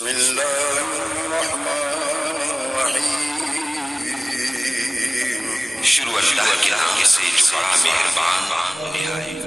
بسم اللہ الرحمن الرحیم. شروع اللہ کے نام سے جو بڑا مہربان نہایت.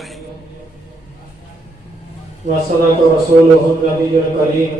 وصدق رسوله النبي الكريم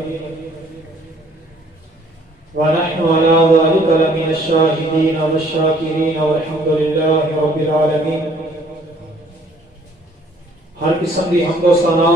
ونحن على ذلك لمن الشاهدين والشاكرين والحمد لله رب العالمين. ہر قسم کی حمد و ثنا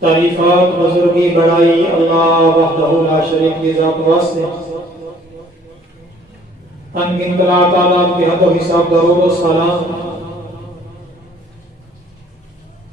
تعریفات بزرگی بڑائی اللہ وحدہ لا شریک کی ذات واسطے. انگن کلا تعالیٰ کے حد و حساب درود و سلام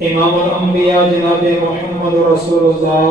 امام الانبیاء جناب محمد رسول اللہ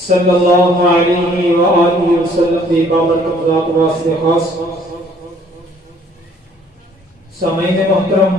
صلی اللہ علیہ وآلہ وسلم دی بابرکت ذات واسطے خاص. سامعین محترم،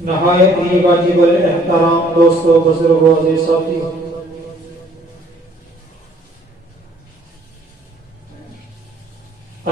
نہایت ہی واجب الاحترام دوستو، بزرگوں، عزیز ساتھی،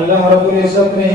اللہ رب العزت نے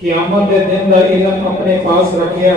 قیامت کے دن کا علم اپنے پاس رکھیا.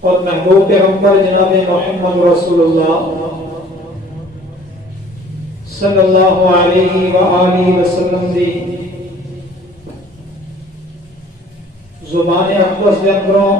اور محبوب پیغمبر جناب محمد رسول اللہ صلی اللہ علیہ وآلہ وسلم دی زبان اقدس کے اندروں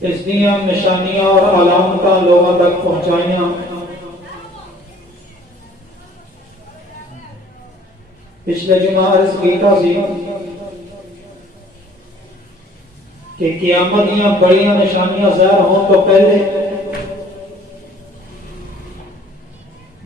اس دیاں نشانیاں اور علامتاں لوگوں تک پہنچائیاں. پچھلے جمعہ عرض کیتا سی کہ قیامت دیاں بڑیاں نشانیاں ظاہر ہون تو پہلے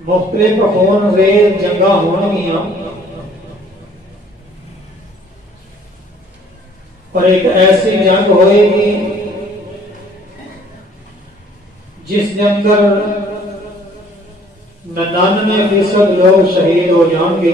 مختلف خون ریز جنگاں ہونگیاں اور ایک ایسی جنگ ہوئے گی جس کے اندر 99% لوگ شہید ہو جائیں گے.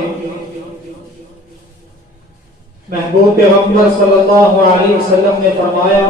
محبوب پیغمبر صلی اللہ علیہ وسلم نے فرمایا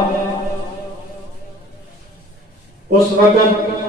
اس وقت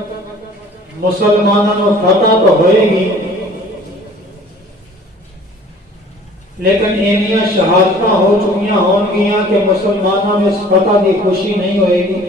مسلمانوں فتح تو ہوئے گی لیکن اینیاں شہادتاں ہو چکیاں ہون گیاں کہ مسلمانوں میں اس فتح کی خوشی نہیں ہوئے گی.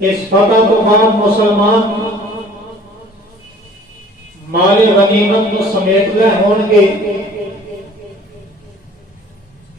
اس فتح تو بعد مسلمان مال غنیمت کو سمیٹ لے ہون گے.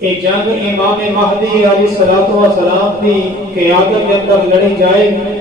یہ جنگ امام مہدی علیہ السلام کی قیادت کے اندر لڑی جائے گی.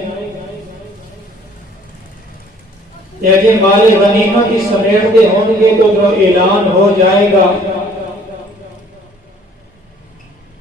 یہ مال غنیمت ہی سمیٹتے ہوں گے تو جو اعلان ہو جائے گا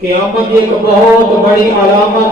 قیامت ایک بہت بڑی علامت،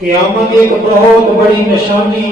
قیامت ایک بہت بڑی نشانی،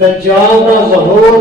دجال کا ظہور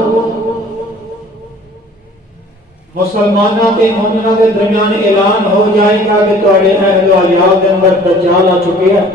مسلمانوں کے مومنوں کے درمیان اعلان ہو جائے گا کہ تواڈے اہل و عیال کے اندر دجال آ چکے ہیں.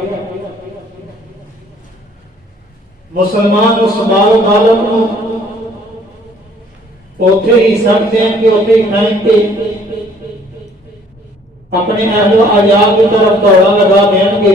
مسلمان اس مال و دولت کو اوتھے ہی سٹ دیں گے، اوتھے ہی پھینک کے اپنے اہل و عیال کی طرف دوڑا لگا دیں گے.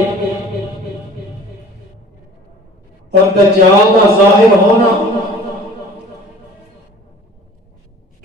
اور دجال کا ظاہر ہونا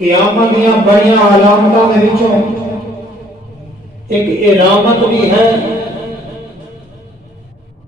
قیامت دیاں بڑیاں علامتاں میں وچوں ایک علامت بھی ہے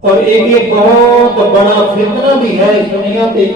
اور ایک بہت بڑا فتنہ بھی ہے اس دنیا پہ.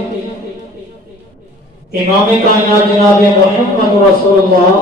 امام کائنات جناب محمد رسول اللہ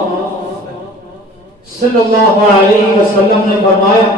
صلی اللہ علیہ وسلم نے فرمایا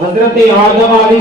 حضرت آدم علیہ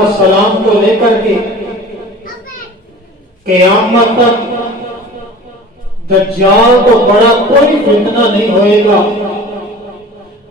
السلام کو لے کر کے قیامت تک دجال کو بڑا کوئی فتنہ نہیں ہوئے گا.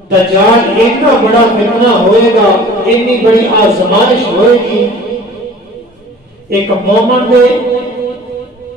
دجال اتنا بڑا فتنہ ہوئے گا، اتنی بڑی آزمائش ہوئے گی. ایک مومن دے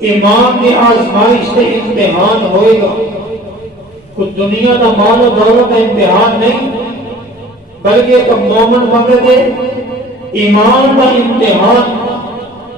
ایمان کی آزمائش سے امتحان ہوئے گا. کچھ دنیا کا مال و دولت کا امتحان نہیں بلکہ ایک مومن بندے دے ایمان کا امتحان،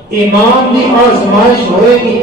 ایمان کی آزمائش ہوئے گی.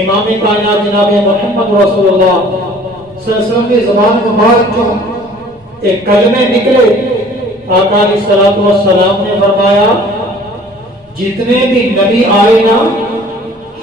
امام کائنات جناب محمد رسول اللہ صلی اللہ علیہ وسلم کی زبان مبارک جو ایک کلمے نکلے آقا علیہ الصلوۃ والسلام نے فرمایا جتنے بھی نبی آئے نا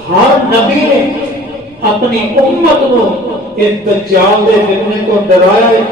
ہر نبی نے اپنی امت کو اس دجال دے فتنے کو ڈرایا ہے.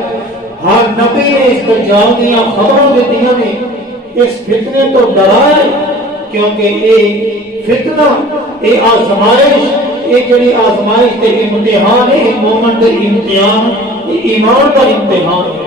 ہر نبی نے اس دجال دیا خبروں دیتیاں نے اس فتنے کو ڈرایا ہے کیونکہ یہ فتنہ یہ آزمائش یہ جڑی آزمائش تے امتحان ہے مومن دے امتحان ایمان کا امتحان ہے.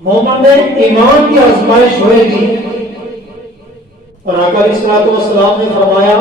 مومن دے ایمان کی آزمائش ہوئے گی. اور آقا علیہ الصلوۃ والسلام نے فرمایا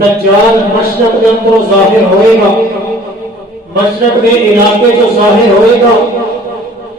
دجال مشرق کے اندر ظاہر ہوئے گا مشرق کے علاقے جو ظاہر ہوئے گا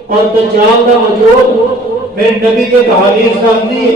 اور دجال کا وجود میرے نبی کے حدیث آتی ہے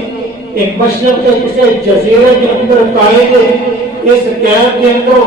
ایک مشرق کے کسی جزیرے کے اندر قائد ہے. اس قید کے اندر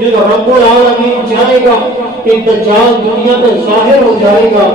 جو رب العالمین جائے گا کہ دجال دنیا پہ ظاہر ہو جائے گا.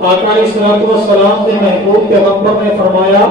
آقا علیہ الصلوۃ والسلام نے محبوب پیغمبر نے فرمایا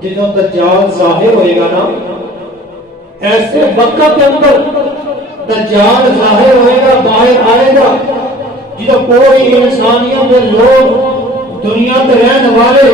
جدوں دجال ظاہر ہوئے گا نا ایسے وقت کے اندر دجال ظاہر ہوئے گا باہر آئے گا جدوں کوئی انسانیت کے لوگ دنیا پہ رہنے والے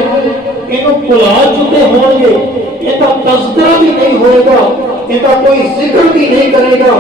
انہوں بھلا چکے ہوں گے ان کا تذکرہ بھی نہیں ہوئے گا ان کا کوئی ذکر بھی نہیں کرے گا.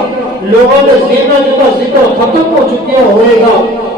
لوگوں کے ذہن جن کا ذکر ختم ہو چکا ہوئے گا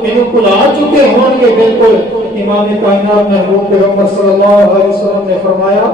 انہوں بھلا چکے ہوں گے. بالکل امام کائنات محبوب پیغمبر صلی اللہ علیہ وسلم نے فرمایا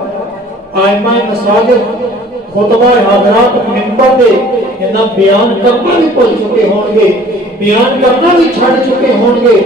ائمہ مساجد خطبہ حضرات منبر پہ انہاں بیان کرنا بھی بھول چکے ہوں گے بیان کرنا بھی چھڑ چکے ہوں گے.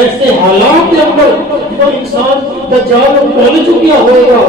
ایسے حالات کے اندر جب انسان دجال بھول چکا ہوئے گا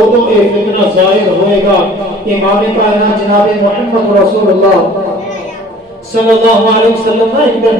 ادو یہ فتنہ ظاہر ہوئے گا. امام کائنات جناب محمد رسول اللہ صلی اللہ علیہ وسلم نے ایک دن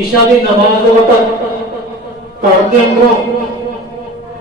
عشاء کی نماز وقت گھر کے اندروں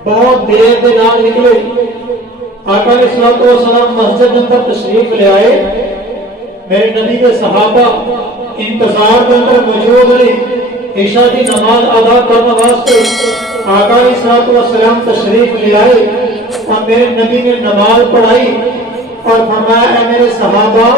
بہت دیر کے نال نکلے. آقا علیہ الصلوۃ والسلام مسجد کے اندر تشریف لے آئے. میرے نبی کے صحابہ انتظار کے اندر موجود رہے عشاء کی نماز ادا کرنے واسطے. آقا علیہ الصلوۃ والسلام تشریف لے آئے اور میرے نبی نے نماز پڑھائی اور فرمایا اے میرے صحابہ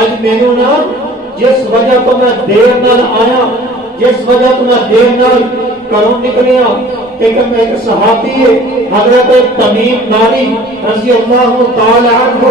آج مینوں نا جس وجہ تو میں دیر نال آیا جس وجہ تو میں دیر نال گھروں نکلیا ایک صحابی ہے حضرت تمیم داری رضی اللہ تعالی عنہ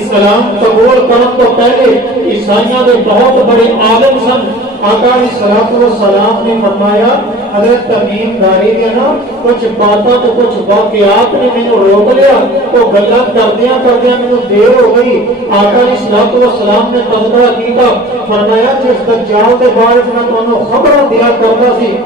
اسلام قبول کرنے تو پہلے عیسائیوں کے بہت بڑے عالم سن. آقا علیہ الصلوۃ والسلام نے فرمایا حضرت تمیم داری نے نا کچھ باتاں تو کچھ واقعات نے مجھے روک لیا تو گلاں کردیاں مجھے دیر ہو گئی. آقا علیہ الصلوۃ والسلام نے تذکرہ کیتا فرمایا جس دجال کے بارے میں تانوں خبر دیا کرتا سی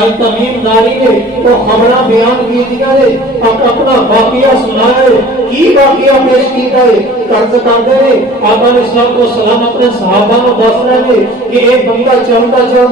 آج تمیم داری نے وہ خبرہ بیان کی دیا ہے اپنا واقعہ سنایا ہے کی واقعہ پیش کیتا ہے قرض کردے نے. آقا علیہ الصلوۃ والسلام اپنے صحابہ کو دس رہے ہیں کہ ایک بندہ چلتا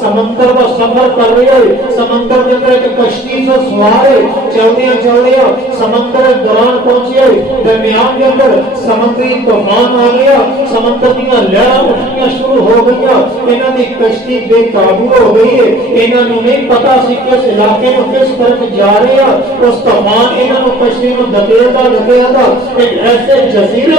سمندر کا سفر کر رہا ہے سمندر کے اندر ایک کشتی سے سوار ہے چلدیا سمندر کے دوران پہنچے درمیان کے اندر سمندری طوفان آ گیا سمندر کی لہریں اٹھنا شروع ہو گئی انہوں نے کشتی بے قابو ہو گئی ہے انہوں نہیں پتا سی کس علاقے میں کس طرف جا رہے ہیں. اس طوفان انہوں نے کشتی میں دھکیلتا ایک ایسے جزیرے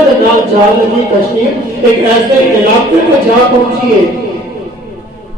کے نال جا لگی کشتی ایک ایسے علاقے میں جا پہنچی ہے.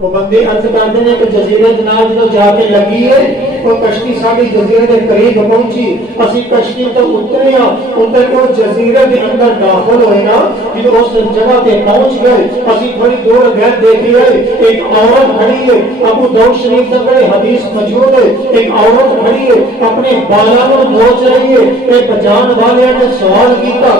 وہ بندے عرض کرتے ہیں کہ جزیرے کے نال جو جا کے لگی ہے وہ کشتی ساری جزیرے کے قریب پہنچی اسی کشتی تو اترے ادھر وہ جزیرے کے اندر داخل ہوئے نا جب اس جگہ تے پہنچ گئے اسی تھوڑی دور گئے دیکھی ہے ایک عورت کھڑی ہے ابو داؤد شریف سے بڑے حدیث موجود ہے ایک عورت کھڑی ہے اپنے بالا کو نوچ رہی ہے ایک جان والے نے سوال کیتا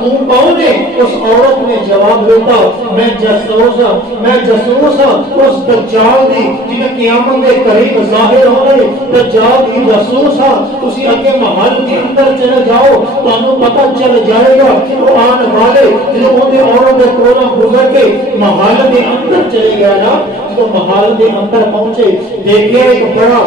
تو کون ہے اس عورت نے جواب دیتا میں جاسوس ہوں اس دجال دی جنہیں قیامت کے قریب ظاہر ہونے دجال کی جاسوس ہاں تسی اگے محل کے اندر چلے جاؤ تانوں پتہ چل جائے گا وہ آن والے جنہوں نے عورت کے کولوں گزر کے محل کے اندر چلے گیا نا تو محل کے اندر پہنچے دیکھے ایک بڑا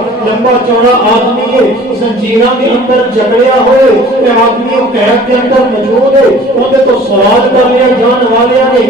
لمبا چوڑا آدمی ہے زنجیراں کے اندر جکڑیا ہوئے کہ آدمی قید کے اندر موجود ہے انہیں تو سوال کر لیا جان والے نے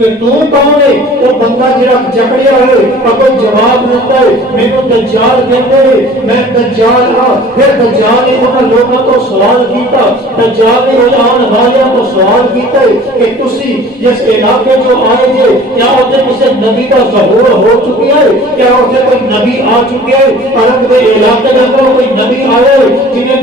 کہ تو کون ہے؟ وہ بندہ جڑا جکڑیا ہے اگر جواب دیتا ہے مینوں دجال کہتے ہیں، میں دجال ہاں۔ پھر دجال نے انہاں لوگوں کو سوال کیتا، دجال نے آن والوں کو سوال کیتا ہے کہ تسی جس علاقے جو آئے جے کیا اتنے کسی نبی کا ظہور ہو چکا ہے؟ کیا اتنے کوئی نبی آ چکا ہے؟ عرب کے علاقے میں کوئی نبی آئے جنہیں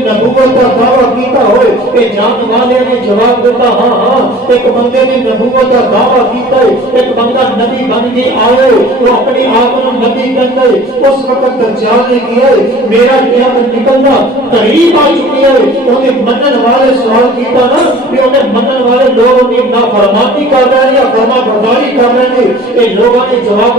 نبوت کا دعویٰ کیتا ہوئے؟ کہ جان والے نے جواب دیتا ہاں ہاں، ایک بندے نے نبوت کا دعویٰ کیتا ہے، ایک بندہ نبی بن کے آئے، وہ اپنی آپ کو نبی کہتا ہے۔ اس وقت دجال نے کیا ہے میرا قیامت نکلنا قریب آ چکی ہے۔ انہیں منن والے سوال کیتا نا کہ انہیں منن والے لوگ انہیں نافرمانی کر رہے ہیں یا فرما برداری کر رہے ہیں؟ یہ لوگوں نے جواب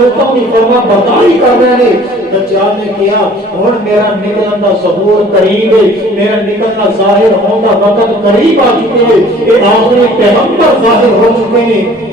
دیتا انہیں فرما برداری کر رہے ہیں۔ دجال نے کیا اور میرا نکلنا ظہور قریب ہے، میرا نکلنا ظاہر ہونا وقت قریب آ چکے ہیں، یہ آخری پیغمبر ظاہر ہو چکے ہیں۔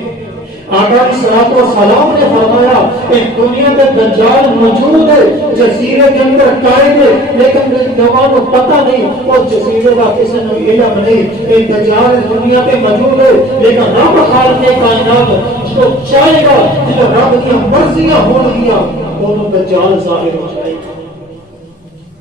آقا صلی اللہ علیہ وسلم نے فرمایا کہ دنیا میں دجال موجود ہے، جزیرے کے اندر قائم ہے، لیکن لوگوں کو پتہ نہیں، وہ جزیرے کا کسی نے علم نہیں کہ دجال دنیا پہ موجود ہے، لیکن رب خالق کائنات جو چاہے گا جو رب کی مرضیاں ہوں گیا وہ دجال ظاہر ہو جائے گا،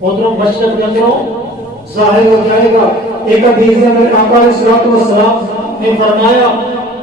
ادھروں مشرق کے اندروں ظاہر ہو جائے گا۔ ایک حدیث میں آقا صلی اللہ علیہ وسلم نے فرمایا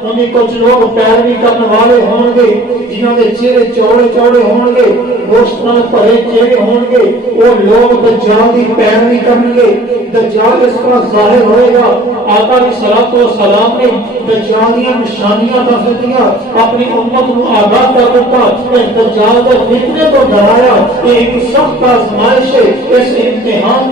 انہیں کچھ لوگ پیروی کرنے والے ہوں گے جنہوں کے چہرے چوڑے چوڑے ہوں گے، گوشت نال بھرے چہرے ہوں گے، وہ لوگ دجال کی پیروی کریں گے۔ دجال اس طرح ظاہر ہوئے گا۔ آقا علیہ الصلوۃ والسلام نے دجال کی نشانیاں دس دیا، اپنی امت کو آگاہ کر دیتا کہ دجال کے فتنے کو ڈرایا، یہ ایک سخت آزمائش ہے، اس امتحان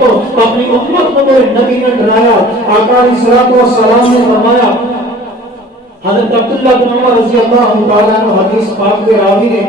کو اپنی امت کو میرے نبی نے ڈرایا۔ آقا علیہ الصلوۃ والسلام نے فرمایا، حضرت عبداللہ بن عمر رضی اللہ تعالیٰ عنہ حدیث پاک کے راوی نے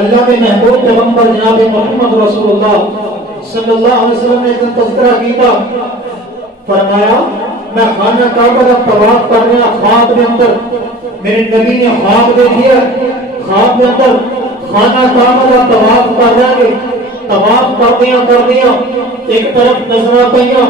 اللہ کے محبوب پیغمبر جناب محمد رسول اللہ صلی اللہ علیہ وسلم نے تذکرہ کیا، فرمایا میں خانہ کعبہ کا طواف کرنے خواب کے اندر میرے نبی نے خواب دیکھا، خواب کے اندر خانہ کعبہ کا طواف کر رہے ہیں، طواف کر دیا ایک طرف نظر آیا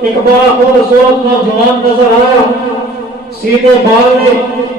ایک بڑا خوبصورت نوجوان نظر آیا، سیدھے بال نے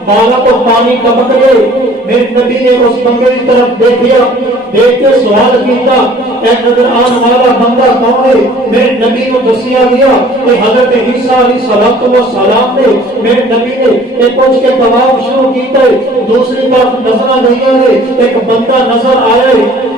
بالا کو پانی ٹپک گئے، میرے نبی نے اس بندے کی طرف دیکھا، دیکھ کے سوال کیا اے نظر آنے والا بندہ کون ہے؟ میرے نبی کو دسیا گیا کہ حضرت عیسیٰ علیہ السلام نے میرے نبی نے پوچھ کے طواف شروع کیتا ہے۔ دوسری طرف نظر نہیں آئے، ایک بندہ نظر آئے،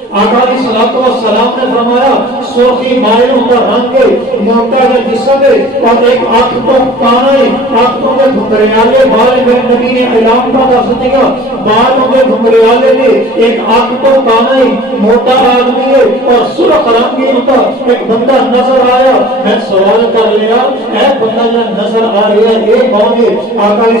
آقا علیہ الصلوۃ والسلام نے فرمایا سرخی مائلوں کا رنگ ہے، موٹا ہے جسم ہے اور ایک آنکھ کو کانا ہے، آنکھوں میں گھمریالے بال، میرے نبی نے اعلان کا دس دیا بالوں میں گھمریالے نے، ایک آنکھ کو کانا ہے، موٹا آدمی ہے اور سرخ رنگ کی ہوتا ایک بندہ نظر آیا۔ میں سوال کر لیا اے بندہ جو نظر آ رہا ہے یہ کون ہے؟ آقا علیہ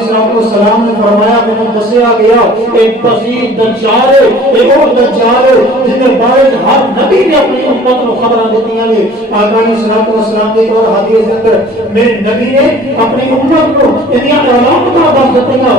الصلوۃ والسلام نے فرمایا مجھے دسیا گیا ایک پسیر دجال ہے، ایک اور دجال ہے جن بارے ہر نبی نے اپنی امت کو خبریں دیتی ہیں۔ آقا علیہ الصلوۃ والسلام کی اور حدیث کے اندر میرے نبی نے اپنی امت کو اتنی علامتیں بتا دیا،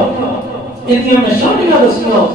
اتنی نشانیاں دسیاں۔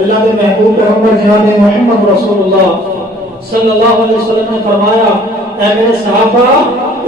اللہ کے محبوب پیغمبر جناب محمد رسول اللہ صلی اللہ علیہ وسلم نے فرمایا اے میرے صحابہ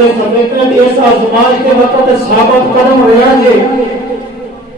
اس فتنہ اس آزمائش کے وقت ثابت قدم رہا جی۔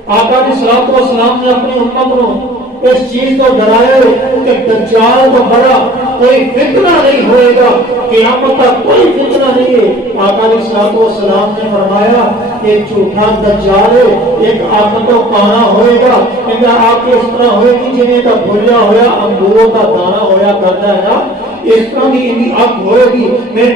آقا علیہ الصلوۃ والسلام نے اپنی امت کو اس چیز کو ڈرایا کہ دجال تو بڑا کوئی فتنہ نہیں ہوئے گا، قیامت کا کوئی فتنہ نہیں ہے۔ آقا علیہ الصلوۃ والسلام نے فرمایا کہ جھوٹا دجال ہے، ایک آنکھ تو کانا ہوئے گا، ان کا آنکھ اس طرح ہوئے گی جنہیں کا بھولیا ہوا انگوروں کا دانہ ہویا کرتا ہے نا، اس طرح کی ان کی آنکھ ہوئے گی۔ میرے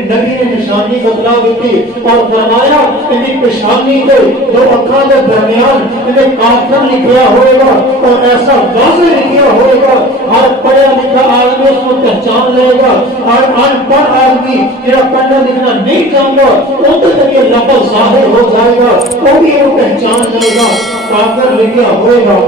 نبی نے نشانی بتلا دی اور فرمایا ان کی پیشانی کے دو اکھاں کے درمیان انہیں کافر لکھا ہوئے گا اور ایسا واضح لکھا ہوئے گا ہر پڑھا لکھا آدمی اس کو پہچان لے گا، اور ان پڑھ آدمی جہاں پڑھنا لکھنا نہیں جانتا ان کے یہ لفظ ظاہر ہو جائے گا، وہ بھی وہ پہچان لے گا کافر لکھا ہوئے گا۔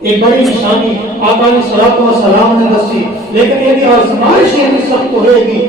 ایک بڑی نشانی آقا علیہ الصلوۃ والسلام نے دسی، لیکن یہ آزمائش یہ سخت ہوئے گی،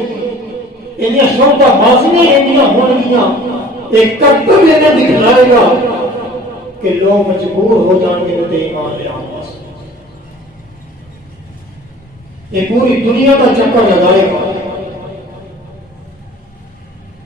انہیں شوقہ بازیاں انہیں ہونگیاں، ایک کٹر انہیں دکھلائے گا کہ لوگ مجبور ہو جان کے تے ایمان لے آنے واسطے، یہ پوری دنیا کا چکر لگائے گا۔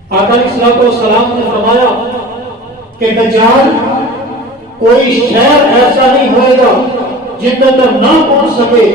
آقا علیہ الصلوۃ والسلام نے فرمایا کہ دجال کوئی شہر ایسا نہیں ہوئے گا جن کے اندر نہ پہنچ سکے،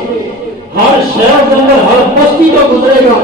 ہر شہر کے اندر ہر بستی کا گزرے گا،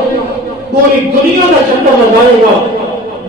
پوری دنیا کا چکر لگائے گا،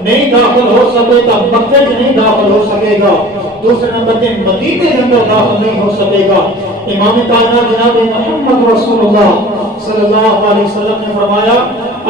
نہیں داخل ہو سکے تو مکے میں نہیں داخل ہو سکے گا، دوسرے نمبر پہ مدینے کے اندر داخل نہیں ہو سکے گا۔ امام کائنات جناب محمد رسول اللہ صلی اللہ علیہ وسلم نے فرمایا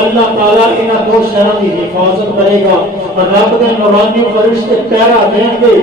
اللہ تعالیٰ ان دو شہروں کی حفاظت کرے گا، اور رب کے نورانی فرشتے پہرا دیں گے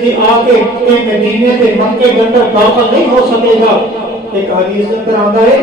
کہ آگے مدینے کے مکے کے اندر داخل نہیں ہو سکے گا۔ ایک حدیث کے اندر آتا ہے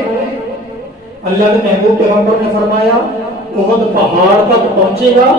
اللہ کے محبوب پیغمبر نے فرمایا احد پہاڑ تک پہنچے گا،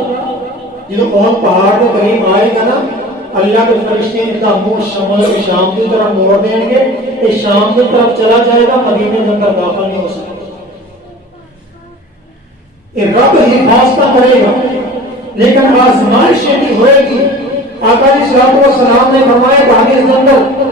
جب احد پہاڑ کے قریب آئے گا نا اللہ کے فرشتے ان کا منہ شمال شام کی طرف موڑ دیں گے، اس شام کی طرف چلا جائے گا، مدینے کے اندر داخل نہیں ہو سکے۔ یہ رب حفاظت کرے گا، لیکن آزمائش بھی ہوئے گی۔ آقا علیہ السلام نے فرمایا کہ حدیث کے اندر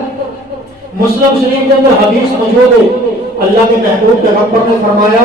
مسلم شریف کے اندر حدیث موجود ہے، اللہ کے محبوب پیغمبر نے فرمایا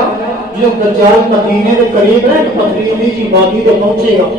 جو دجال مدینے کے قریب ہے پتھریلی جی وادی سے پہنچے گا،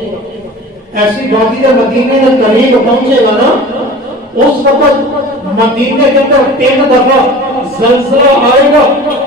ایسی وادی سے مدینے کے قریب پہنچے گا نا، اس وقت مدینے کے اندر 3 دفعہ زلزلہ آئے گا،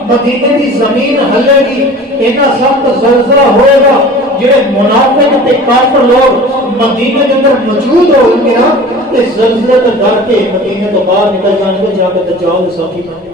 مدینے کی زمین ہلے گی، اتنا سخت زلزلہ ہوئے گا جڑے منافق تے کافر لوگ مدینے کے اندر موجود ہوں گے نا، اس زلزلے سے ڈر کے مدینے تو باہر نکل جائیں گے، جا کے دجال کے ساتھی بن گے۔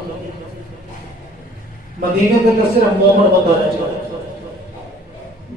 مدینے کے اندر صرف مومن بندہ رہ جائے،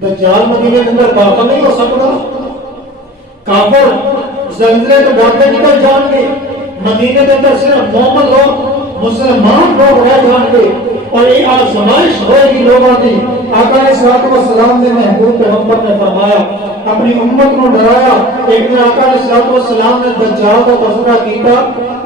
دجال مدینے کے اندر داخل نہیں ہو سکتا، کافر زلزلے کے ڈر کے نکل جائیں گے، مدینے کے اندر صرف مومن لوگ مسلمان لوگ رہ جائیں گے، اور یہ آزمائش ہوئے گی لوگوں کی۔ آقا علیہ السلام نے محبوب پیغمبر نے فرمایا اپنی امت کو ڈرایا، ایک دن آقا علیہ السلام نے دجال کا تذکرہ کیا،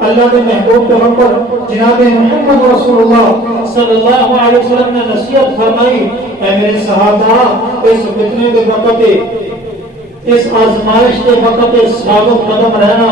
اللہ کے محبوب پیغمبر جناب محمد رسول اللہ صلی اللہ علیہ وسلم نے نصیحت فرمائی اے میرے صحابہ اس فتنے کے وقت اس آزمائش کے وقت ثابت قدم رہنا،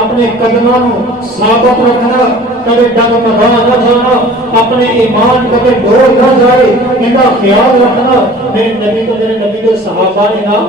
اپنے قدموں ثابت رکھنا، کبھی ڈگمگا نہ جانا، اپنے ایمان کبھی ڈول نہ جائے، ان کا خیال رکھنا۔ میرے نبی کے صحابہ نے نا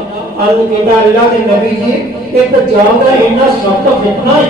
عرض کیا اللہ کے نبی جی ایک زیادہ اتنا سخت فتنہ ہے،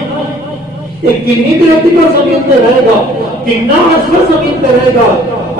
یہ کنی دیر تک زمین پہ رہے گا، کتنا عرصہ زمین پہ رہے گا؟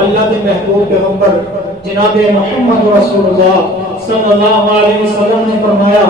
اللہ کے محبوب پیغمبر جناب محمد رسول اللہ صلی اللہ علیہ وسلم نے فرمایا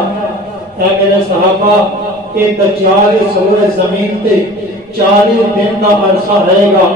اے میرے صحابہ کہ دجال سورہ زمین تے 40 دن کا عرصہ رہے گا،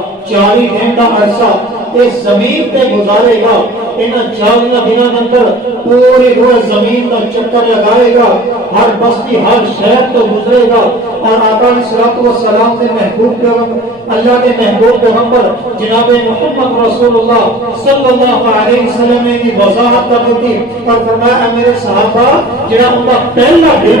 40 دن کا عرصہ اس زمین پہ گزارے گا، ان 40 دنوں کے اندر پوری روح زمین کا چکر لگائے گا، ہر بستی ہر شہر تو گزرے گا، اور آقا علیہ السلام نے محبوب پیغمبر اللہ کے محبوب پیغمبر جناب محمد رسول اللہ صلی اللہ علیہ وسلم نے کی وضاحت کر دی اور فرمایا میرے صحابہ جڑا ان کا پہلا دن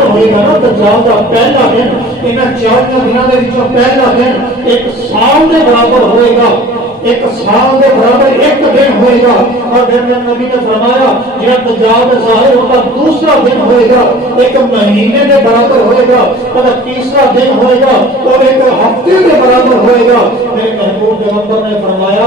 ہوئے گا نا دجال کا پہلا دن، ان 40 دنوں کے وچوں پہلا دن 1 سال کے برابر ہوئے گا، 1 سال کے برابر 1 دن ہوئے گا، اور پھر نبی نے فرمایا جب دجال ظاہر ہوگا دوسرا دن ہوئے گا 1 مہینے کے برابر ہوئے گا، اور تیسرا دن ہوئے گا اور 1 ہفتے کے برابر ہوئے گا۔ میرے محبوب پیغمبر نے فرمایا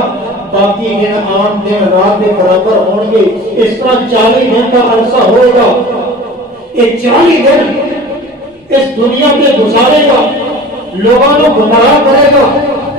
باقی دن عام دن رات کے برابر ہوں گے، اس طرح 40 دن کا عرصہ ہوئے گا، یہ 40 دن اس دنیا پہ گزارے گا، لوگوں کو گمراہ کرے گا،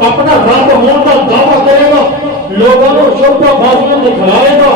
اپنا رب ہونے کا دعویٰ کرے گا، لوگوں کو شوکہ بازیاں دکھلائے گا،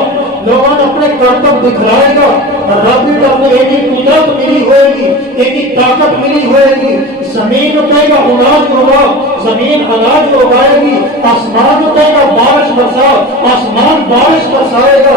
لوگوں نے اپنے کرتب دکھلائے گا، رب کی طرف ایک ہی قدرت ملی ہوئے گی، ایک ہی طاقت ملی ہوئے گی، زمین کہے گا اناج ہوگا، زمین اناج اگائے گی، آسمان کہے گا بارش برسا، آسمان بارش برسائے گا،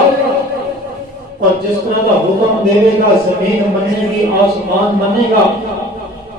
اور جس طرح کا حکم دے گا زمین منے گی، آسمان منے گا،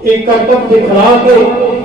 ایک کرتب دکھلا کے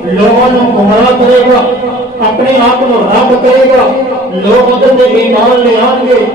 لوگوں نے گمراہ کرے گا، اپنے آپ کو رب کرے گا، لوگ ادھر سے ایمان لے آئیں گے،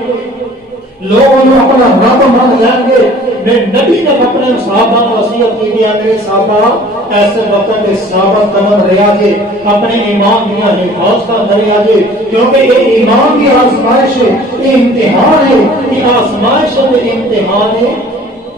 لوگوں نے اپنا رب مان لیں گے۔ میرے نبی نے اپنے صحابہ کو وصیت کی دیا میرے صحابہ ایسے وقت کے ثابت قدم رہا جے، اپنے ایمان دیا حفاظت رہا جے، کیونکہ یہ ایمان کی آزمائش ہے، یہ امتحان ہے، یہ آزمائش ہے، یہ امتحان ہے،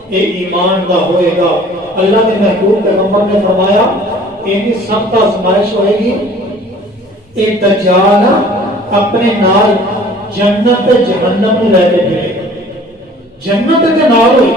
یہ ایمان کا ہوئے گا۔ اللہ کے محبوب پیغمبر نے فرمایا ان سخت آزمائش ہوئے گی، ایک دجال اپنے نال جنت جہنم میں لے کے ملے گا، جنت کے نال ہوئی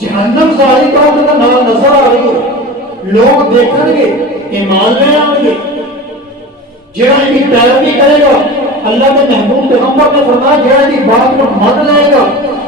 جہنم ظاہر طور پہ نال نظر آ رہی ہے، لوگ دیکھیں گے ایمان لے آئیں گے جہاں ان کی پیروی کرے گا اللہ کے محبوب پیغمبر نے فرمایا جہاں ان کی بات کو مان لے گا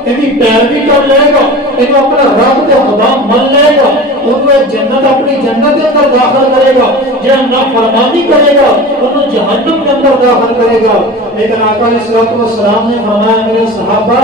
ان کی پیروی کر لے گا ان کو اپنا رب کے خدا مان لے گا ان کو جنت اپنی جنت کے اندر داخل کرے گا جہاں نافرمانی کرے گا ان کو جہنم کے اندر داخل کرے گا لیکن آقا علیہ الصلوۃ والسلام نے فرمایا میرے صحابہ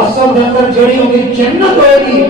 اصل کے اندر جڑی ہوگی جنت ہوئے گی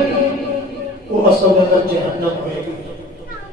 وہ اصل کے اندر جہنم ہوئے گی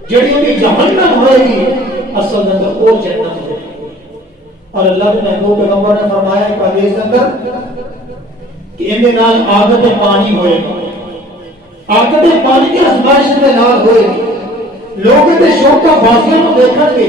جڑی ہوگی جہنم ہوئے گی اصل کے اندر وہ جنت ہوئے گی اور اللہ کے محبوب پیغمبر نے فرمایا ایک حدیث کے اندر کہ ان کے نال عادت پانی ہوئے گا عادت پانی کی آزمائش کے نال ہوئے گی لوگ کے شوق بازیاں کو دیکھیں گے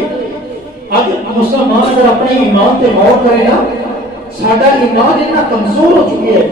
اج مسلمان اگر اپنے ایمان تے غور کرے نا ساڈا ایمان اتنا کمزور ہو چکی ہے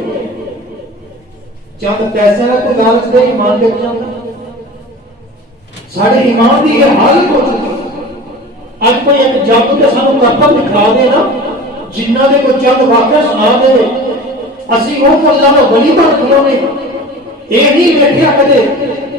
چند پیسے نہ کوئی لالچ دے ایمان دے جاتا ساڈے ایمان دی یہ حالت ہو چکی ہے اج کوئی ایک جادو تے سانو کرتب دکھا دے نا جنہ دے کوئی چند واقعہ سنا دے اسی وہ اللہ کا ولی بن کھلونے یہ نہیں دیکھا کدے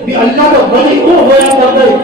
بھی اللہ کا ولی وہ ہویا کرتا ہے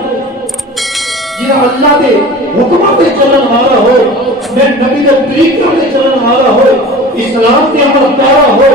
جہاں اللہ کے حکموں پہ چلن والا ہوئے میں نبی کے طریقوں پہ چلن والا ہوئے اسلام کے عمل پیرا ہوئے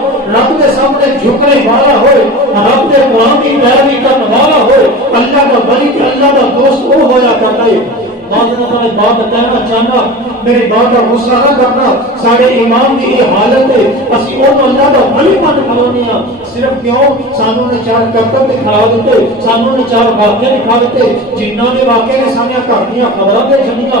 رب کے سامنے جھکنے والا ہوئے رب کے قرآن کی پیروی کرنے والا ہوئے اللہ کا ولی کہ اللہ کا دوست وہ ہویا کرتا ہے میں بات کہنا چاہنا میری بات کا غصہ نہ کرنا سارے ایمان کی یہ حالت ہے اسی وہ اللہ کا ولی بن کھلونے ہیں صرف کیوں سانوں نے چار کرتب دکھا دیتے سانوں نے چار واقعے دکھا دیتے جنہ نے واقعے نے سامنے گھر دیا خبراں تے چھڑیاں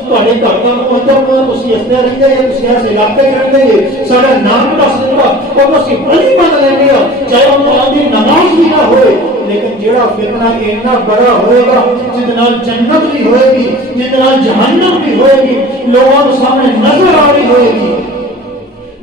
تواڈے گھر دا مطلب تسی اس طرح رہندے جے تسی ایسے علاقے رہندے جے سارا نام دس دتا او اسی ولی بن لیندے ہاں چاہے وہ آدمی نماز بھی نہ ہوئے لیکن جیڑا فتنہ اتنا بڑا ہوئے گا جس نال جنت بھی ہوئے گی جس نال جہنم بھی ہوئے گی لوگوں کے سامنے نظر آ رہی ہوئے گی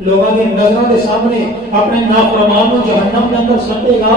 لوگوں کی نظروں کے سامنے اپنے نافرمان کو جہنم کے اندر سٹے گا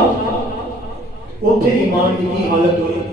اوتھے ایمان کی حالت ہوئے گی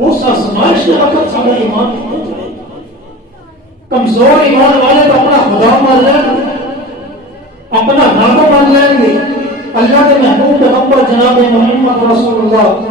اس آزمائش کے وقت سارا ایمان کتنے چلے گا کمزور ایمان والے تو اپنا خدا مان لیں گے اپنا رب مان لیں گے اللہ کے محبوب پیغمبر جناب محمد رسول اللہ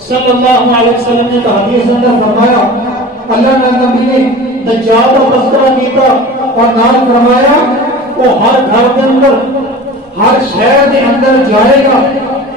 صلی اللہ علیہ وسلم نے حدیث اندر فرمایا اللہ نے نبی نے دجال کا تذکرہ کیا اور نال فرمایا وہ ہر گھر کے اندر ہر شہر کے اندر جائے گا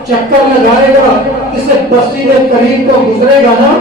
چکر لگائے گا کسی بستی کے قریب تو گزرے گا نا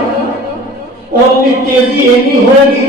اور ان کی تیزی ایسی ہوئے گی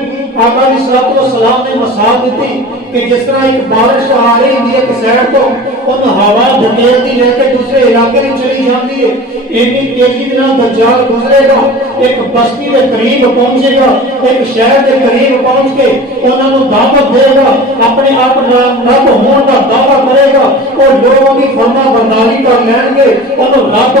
آقا علیہ الصلوۃ والسلام نے مثال دیتی کہ جس طرح ایک بارش آ رہی ہے کہ سیر تو ان ہوا دھکیلتی لے کے دوسرے علاقے میں چلی جاتی ہے اتنی تیزی کے نال دجال گزرے گا ایک بستی کے قریب پہنچے گا ایک شہر کے قریب پہنچ کے انہوں نے دعوت دے گا اپنے آپ رب ہونے کا دعویٰ کرے گا اور لوگوں کی فرما برداری کر لیں گے انہوں رب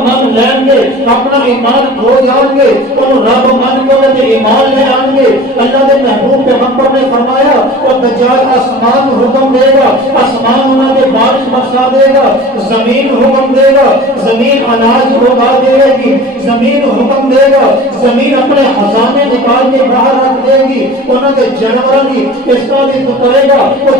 مان لیں گے اپنا ایمان کھو جائیں گے انہوں رب مان کے ایمان لے آئیں گے اللہ کے محبوب پیغمبر نے فرمایا اور دجال آسمان حکم دے گا آسمان انہوں نے بارش برسا دے گا زمین حکم دے گا زمین اناج اگا دے گی زمین حکم دے گا زمین اپنے خزانے نکال کے باہر رکھ دے گی انہوں نے جانور کی اس طرح کی کرے گا وہ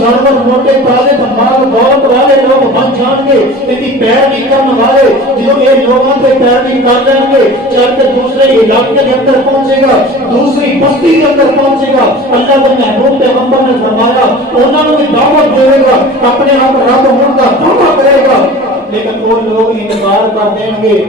جانور موٹے تازے مال دولت والے لوگ بن جان گے ان کی پیروی کرنے والے جو یہ لوگوں سے پیروی کر لیں گے چل کے دوسرے علاقے کے اندر پہنچے گا دوسری بستی کے اندر پہنچے گا اللہ کے محبوب پیغمبر نے فرمایا انہوں نے دعوت دے گا اپنے آپ رب ہونے کا دعویٰ کرے گا لیکن وہ لوگ انکار کر دیں گے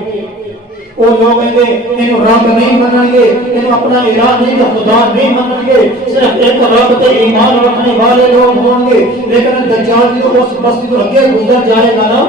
وہ لوگ انہوں رب نہیں منیں گے انہوں اپنا الہ نہیں خدا نہیں منیں گے صرف ایک رب تے ایمان رکھنے والے لوگ ہوں گے لیکن دجال جو اس بستی کو اگے گزر جائے گا نا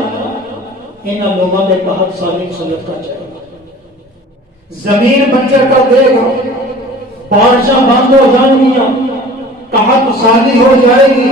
ان لوگوں کے تحت سالم سلط کا جائے گا زمین بنجر کر دے گا بارشاں بند ہو جائیں گی قحط سازی ہو جائے گی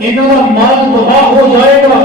انہوں کا مال تباہ ہو جائے گا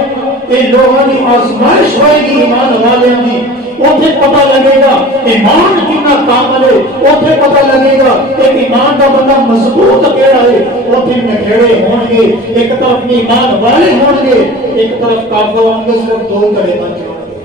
ان لوگوں کی آزمائش ہوئے گی ایمان والوں کی اوتھے پتہ لگے گا ایمان کتنا کامل ہے اوتھے پتہ لگے گا کہ ایمان کا بندہ مضبوط کیڑا ہے اوتھے نکھیڑے ہون گے ایک طرف ایمان والے ہون گے ایک طرف کافر ہوں گے صرف دو طرح بن جائیں گے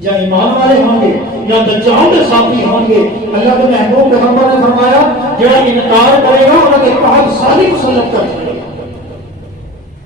یا ایمان والے ہوں گے یا دجال کے ساتھی ہوں گے اللہ کے محبوب پیغمبر نے فرمایا جڑا انکار کرے گا انہوں نے تحت ساری مسلط کر دے گا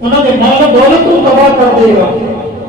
انہوں نے مال و دولت کو تباہ کر دے گا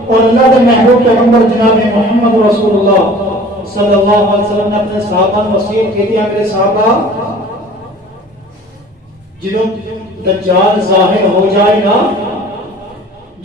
اور اللہ کے محبوب پیغمبر جناب محمد رسول اللہ صلی اللہ علیہ وسلم نے اپنے صحابہ نے وصیت کی تھی، میرے صحابہ جدوں دجال ظاہر ہو جائے گا،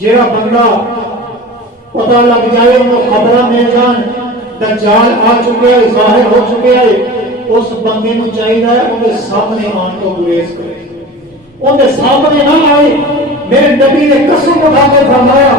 جڑا بندہ پتہ لگ جائے انہوں خبرہ مل جان دجال آ چکے ہے، ظاہر ہو چکے ہے، اس بندے کو چاہیے ان کے سامنے آن کو گریز کرے، ان کے سامنے نہ آئے۔ میرے نبی نے قسم اٹھا کے فرمایا،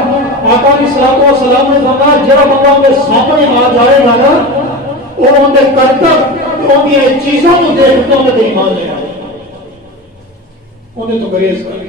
آقا علیہ الصلوۃ والسلام نے فرمایا جڑا بندہ ان کے سامنے آ جائے گا نا، وہ ان کے کرتب ان کی چیزوں کو دیکھ کے ان ایمان لے آئے، انہیں تو گریز کر۔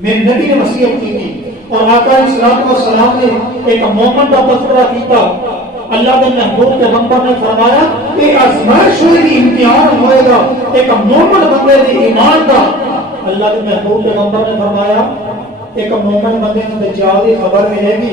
میرے نبی نے وصیت کی تھی، اور آقا علیہ الصلوۃ والسلام نے ایک مومن کا تذکرہ کیا۔ اللہ کے محبوب پیغمبر نے فرمایا کہ آزمائش ہوئے گی، امتحان ہوئے گا ایک مومن بندے کی ایمان کا۔ اللہ کے محبوب پیغمبر نے فرمایا ایک مومن بندے کو دجال کی خبر ملے گی،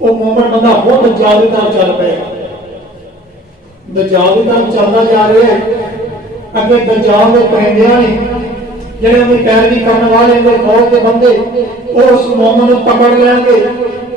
وہ مومن بندہ خود دجال کی طرف چل پائے گا، دجال کی طرف چلتا جا رہے ہیں، اگے دجال کے پرندیاں نے جڑے اپنی پیروی کرنے والے فوج کے بندے وہ اس مومن کو پکڑ لیں گے،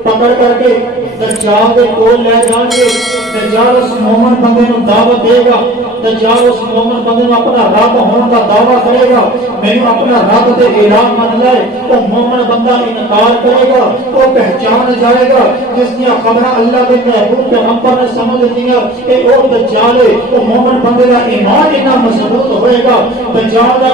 پکڑ کر کے دجال کے کول لے جان گے۔ دجال اس مومن بندے کو دعوت دے گا، دجال اس مومن بندے کو اپنا رب ہونے کا دعویٰ کرے گا، میں اپنا رب دے اعلان من لائے، وہ مومن بندہ انکار کرے گا، وہ پہچان جائے گا جس نے خبر اللہ کے محبوب پیغمبر نے سمجھ دیا کہ وہ دجال ہے، وہ مومن بندے کا ایمان اتنا مضبوط ہوئے گا، دجال کا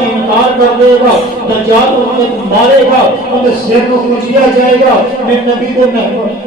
انکار کر دے گا، دجال انہیں مارے گا، انہیں سر کو کچیا جائے گا۔ میرے نبی کو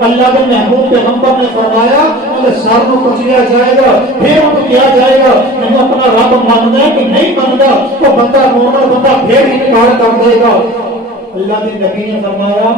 اللہ کے محبوب پیغمبر نے فرمایا انہیں سر کو کچیا جائے گا، پھر ان کو کیا جائے گا میں اپنا رب ماننا ہے کہ نہیں مانتا، وہ بندہ مومن بندہ پھر انکار کر دے گا۔ اللہ کے نبی نے فرمایا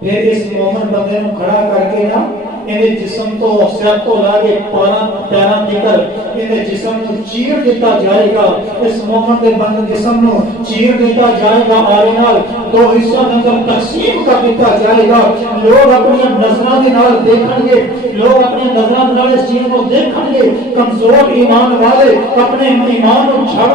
پھر اس مومن بندے کو کھڑا کر کے نا انہیں جسم تو سر تو لا کے پیروں تکر انہیں جسم کو چیر دیتا جائے گا، اس مومن کے بندے جسم کو چیر دیتا جائے گا، آرے نال دو حصوں میں تقسیم کر دیتا جائے گا۔ لوگ اپنی نظروں کے نال دیکھیں گے، لوگ اپنی نظروں کے نال اس چیز کو دیکھیں گے، کمزور ایمان والے اپنے ایمان کو چھڑ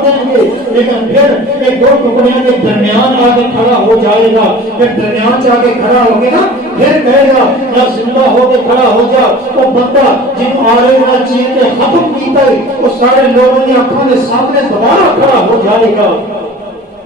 دیں گے، لیکن پھر ایک دو ٹکڑیاں کے درمیان آ کے کھڑا ہو جائے گا، پھر درمیان جا کے کھڑا ہو گیا نا پھر کہے گا یا زندہ ہو کے کھڑا ہو جا۔ وہ بندہ جن آرے نہ چیز کے ختم کیتا ہے وہ سارے لوگوں نے اپنوں کے سامنے دوبارہ کھڑا ہو جائے گا۔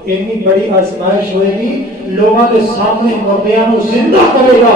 اتنی بڑی آزمائش ہوئے گی، لوگوں کے سامنے مردیاں کو زندہ کرے گا۔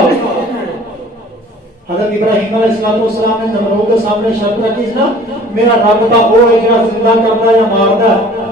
حضرت ابراہیم علیہ السلام نے نمرود کے سامنے شرط رکھی نا میرا رب کا وہ ہے جو زندہ کرتا یا مارتا ہے۔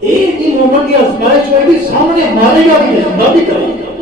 ایک ہی مومن کی آزمائش ہوئے گی، سامنے مارے گا بھی زندہ بھی کرے گا،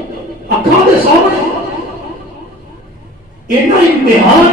اکھاں دے سامنے اتنا امتحان۔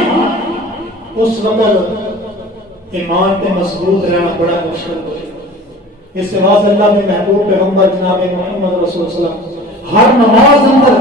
اس وقت ایمان پہ مضبوط رہنا بڑا مشکل ہو جائے گا۔ اس سے بعد اللہ کے محبوب پیغمبر جناب محمد رسول اللہ صلی اللہ علیہ وسلم ہر نماز اندر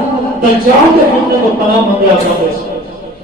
دجال کے فتنے کو پناہ منگیا کرتے ہیں،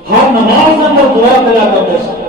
ہر نماز اندر دعا کریا کرتے ہیں،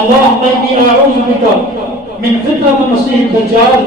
اللہم انی اعوذ بک من فتنۃ المسیح الدجال۔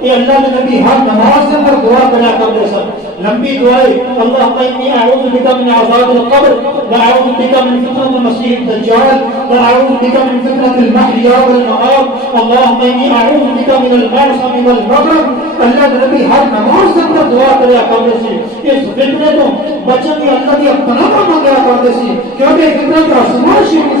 یہ اللہ کے نبی ہر نماز کے اندر دعا کریا کرتے سن، لمبی دعائیں، اللہم انی اعوذ بک من عذاب القبر واعوذ بک من فتنۃ المسیح الدجال واعوذ بک من فتنۃ المحیا والممات اللہم انی اعوذ بک من المعصم والمغرب۔ اللہ کے نبی ہر نماز کے اندر دعا کریا کرتے سی، اس فتنے کو بچن کی اللہ کی پناہ مانگا کرتے سی، کیونکہ فتنہ کا آزمائش ہی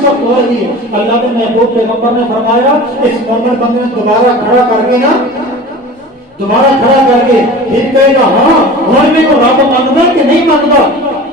سخت ہو رہی ہے۔ اللہ کے محبوب پیغمبر نے فرمایا اس مومن بندے نے دوبارہ کھڑا کر کے نا دوبارہ کھڑا کر کے پھر کہے گا ہاں ہونے کو رب مانگتا کہ نہیں مانگتا،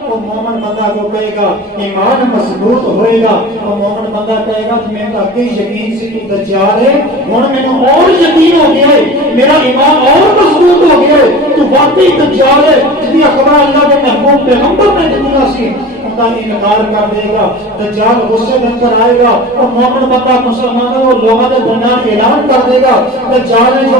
وہ مومن بندہ کو کہے گا ایمان مضبوط ہوئے گا، وہ مومن بندہ کہے گا کہ میں تو یقین سے تو دجال ہے، ہوں میں نے اور یقین ہو گیا ہے، میرا ایمان اور مضبوط ہو گیا ہے، تو واقعی دجال ہے جتنی خبر اللہ کے محبوب پیغمبر نے دنیا سی ان کا انکار کر دے گا۔ دجال غصے بن کر آئے گا اور مومن بندہ مسلمانوں اور لوگوں کے درمیان اعلان کر دے گا دجال نے جو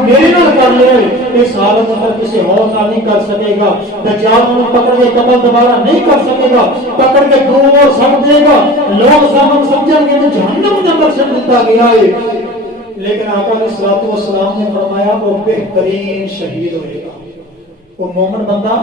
میرے نال کر لیا ہے اس حالت میں کسی اور نہ نہیں کر سکے گا۔ دجال کو پکڑ کے قتل دوبارہ نہیں کر سکے گا، پکڑ کے دور اور سب دے گا، لوگ سمجھیں گے کہ جہنم کے اندر سٹ دیتا گیا ہے، لیکن آقا علیہ الصلوۃ والسلام نے فرمایا وہ بہترین شہید ہوئے گا، وہ مومن بندہ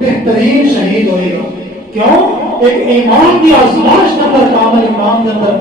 بہترین شہید ہوئے گا۔ کیوں؟ ایک ایمان کی آزمائش کے اندر کامل ایمان کے اندر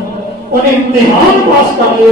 انہیں امتحان پاس کر لے،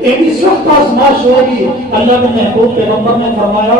ایک سخت آزمائش ہوگی۔ اللہ کے محبوب پیغمبر نے فرمایا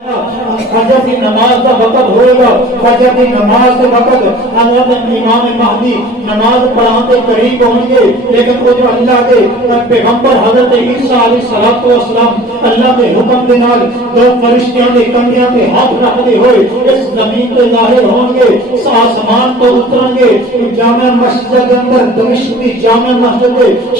فجر کی نماز کا وقت ہوئے گا، فجر کی نماز کے وقت حضرت امام مہدی نماز پڑھانے قریب ہوں گے، لیکن وہ جو اللہ کے پیغمبر حضرت عیسیٰ علیہ السلام اللہ کے حکم کے نال دو فرشتیاں کے کندھیاں پہ ہاتھ رکھتے ہوئے اس زمین پہ ظاہر ہوں گے، اس آسمان کو اتریں گے، جامع مسجد کے اندر دمشق کی جامع مسجد کے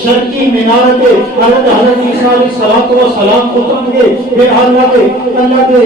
شرقی مینار پہ حضرت عیسیٰ علیہ السلام اتریں گے، پھر اللہ کے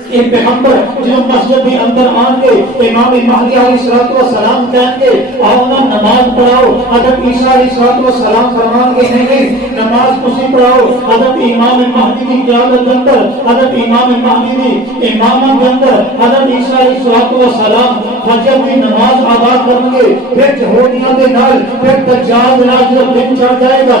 ایک پیغمبر جو مسجد کے اندر آن کے امام مہدی علیہ السلام کہیں گے آؤ نا نماز پڑھاؤ، حضرت عیسیٰ علیہ السلام فرمان کے نہیں نماز کسی پڑھاؤ، حضرت امام مہدی کی قیادت کے اندر حضرت امام مہدی کی امامت کے اندر حضرت عیسیٰ علیہ السلام فجر کی نماز ادا کریں گے، پھر یہودیوں کے نال پھر دجال جب دن چڑھ جائے گا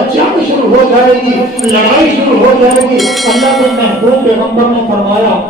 جنگ شروع ہو جائے گی، لڑائی شروع ہو جائے گی۔ اللہ کے محبوب پیغمبر نے فرمایا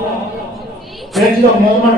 جو مومن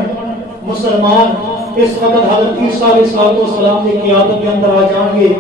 مسلمان اس وقت حضرت عیسیٰ علیہ السلام کی قیادت کے اندر آ جائیں گے،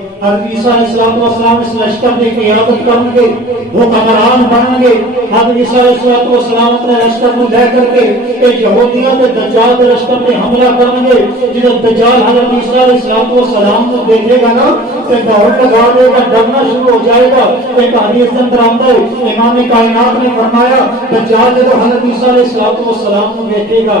حضرت عیسیٰ علیہ السلام اس لشکر کی قیادت کریں گے، حکمران بنیں گے، حضرت عیسیٰ علیہ السلام اپنے لشکر کو لے کر کے یہودیوں کے دجال کے لشکر پہ حملہ کریں گے، جب دجال حضرت عیسیٰ علیہ السلام کو دیکھے گا نا تو دوڑ لگا دے گا، ڈرنا شروع ہو جائے گا۔ ایک حدیث کے اندر آتا ہے امام کائنات نے فرمایا دجال جب حضرت عیسیٰ علیہ السلام کو دیکھے گا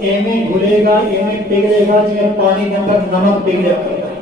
ایویں گھلے گا، ایویں پگھلے گا جیسے پانی کے اندر نمک پگھلیا کرتا ہے،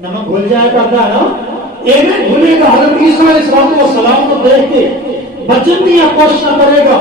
نمک گھل جایا کرتا ہے نا، ایویں گھلے گا۔ حضرت عیسیٰ علیہ السلام کو دیکھ کے بچن کی کوشش کرے گا،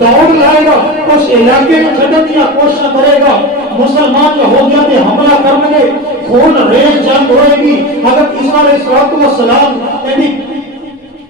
دوڑ لائے گا، اس علاقے میں چھٹن کی کوشش کرے گا، مسلمان یہودیوں پہ حملہ کریں گے، خون ریز جنگ ہوئے گی۔ حضرت عیسیٰ علیہ السلام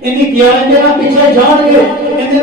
انہی قیادت کے پیچھے جان گے، انہی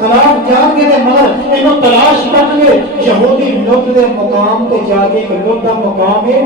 خلاف جان گے، مگر انہوں تلاش کریں گے یہودی لوگ دے مقام پہ جا کے لوگ دا مقام ہے۔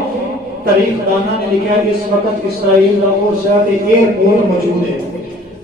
تاریخ دانا نے لکھا ہے اس وقت اسرائیل لاہور شہر ایئرپورٹ موجود ہے،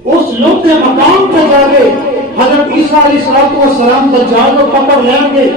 اس لوگ کے مقام پہ جا کے حضرت عیسیٰ علیہ السلام دجال کو پکڑ لیں گے،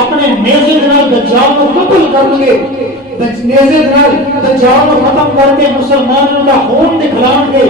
اپنے نیزے نال دجال کو قتل کر لیں گے، نیزے نال دجال کو ختم کر کے مسلمانوں کا خون نکھلائیں گے۔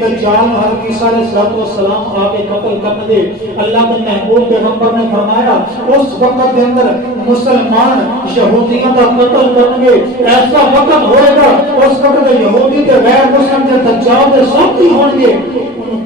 دجال حضرت عیسیٰ علیہ السلام آ کے قتل کر دے۔ اللہ کے محبوب پیغمبر نے فرمایا اس وقت کے اندر مسلمان یہودیوں کا قتل کریں گے، ایسا وقت ہوئے گا اس وقت یہودی کے غیر مسلم کے دجال کے ساتھی ہوں گے،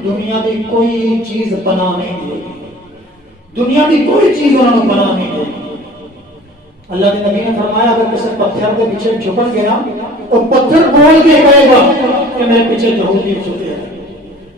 دنیا کی کوئی چیز بنا نہیں دے گی، دنیا کی کوئی چیز انہوں نے بنا نہیں دے گی۔ اللہ کے نبی نے فرمایا اگر کسی پتھر کے پیچھے چھپن گیا تو پتھر بول کے کہے گا کہ میرے پیچھے یہودی چھپے ہیں،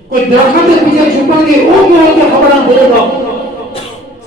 کوئی درخت کے پیچھے چھپن گے وہ بول کے خبراں دے گا،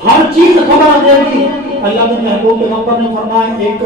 ہر چیز خبراں دے گی۔ اللہ کے محبوب پیغمبر نے فرمایا ایک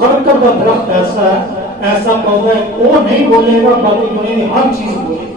غرقب کا درخت ایسا ہے، ایسا پودا ہے وہ نہیں بولے گا، باقی دنیا کی ہر چیز بولے گی،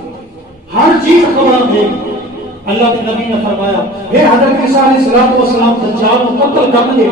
ہر چیز خبراں دے گی۔ اللہ کے نبی نے فرمایا پھر حضرت عیسیٰ علیہ السلام دجال کو قتل کریں گے،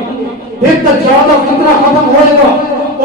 پھر دجال کا خطرہ ختم ہوئے گا،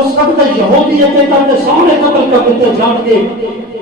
اس وقت یہودی کے سامنے قتل کر دیتے جان گے،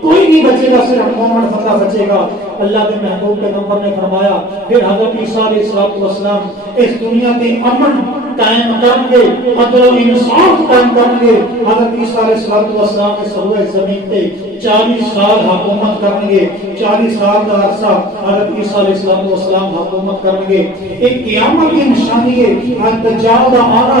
کوئی نہیں بچے گا، صرف مومن بندہ بچے گا۔ اللہ کے محبوب پیغمبر نے فرمایا پھر حضرت عیسیٰ علیہ السلام اس دنیا کے امن قائم کریں گے، عدل و انصاف قائم کریں گے۔ حضرت عیسیٰ علیہ السلام کے سروے زمین پہ 40 سال حکومت کریں گے، 40 سال کا عرصہ حضرت عیسیٰ علیہ السلام حکومت کریں گے۔ ایک قیامت کی نشانی ہے، دجال کا آنا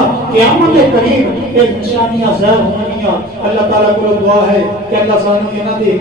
قیامت کے قریب، ایک نشانیاں ظاہر ہونگیاں۔ اللہ تعالیٰ کو دعا ہے کہ اللہ سانو انہاں دے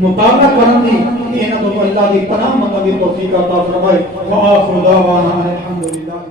مطابقہ کرن دی، انہاں کو اللہ دی پناہ منگن دی توفیق عطا فرمائے۔ وآخر دعوانا الحمدللہ۔